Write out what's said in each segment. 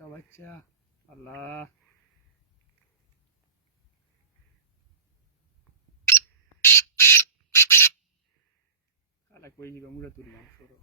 का बच्चा अल्लाह काला कोई का मुड़ा तुरना छोरो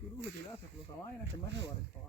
शुरू हो गया सब लोग हमारे ना कम है वाले तो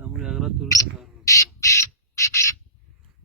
ನಮಗೆ ಅಗರ ತುರುಕ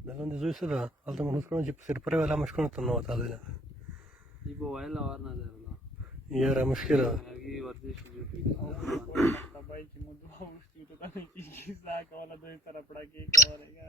Dalam dizuisada alta manuscono ci per preva la mascono tanno tadina இப்போ வயல்ல வாரினது yara mushkila ಹಾಗಾಗಿ ವರ್ದಿಶ್ तबाई की मुद्दा उसकी तो नहीं की साका वाला दो तरह पड़ा के कवरेगा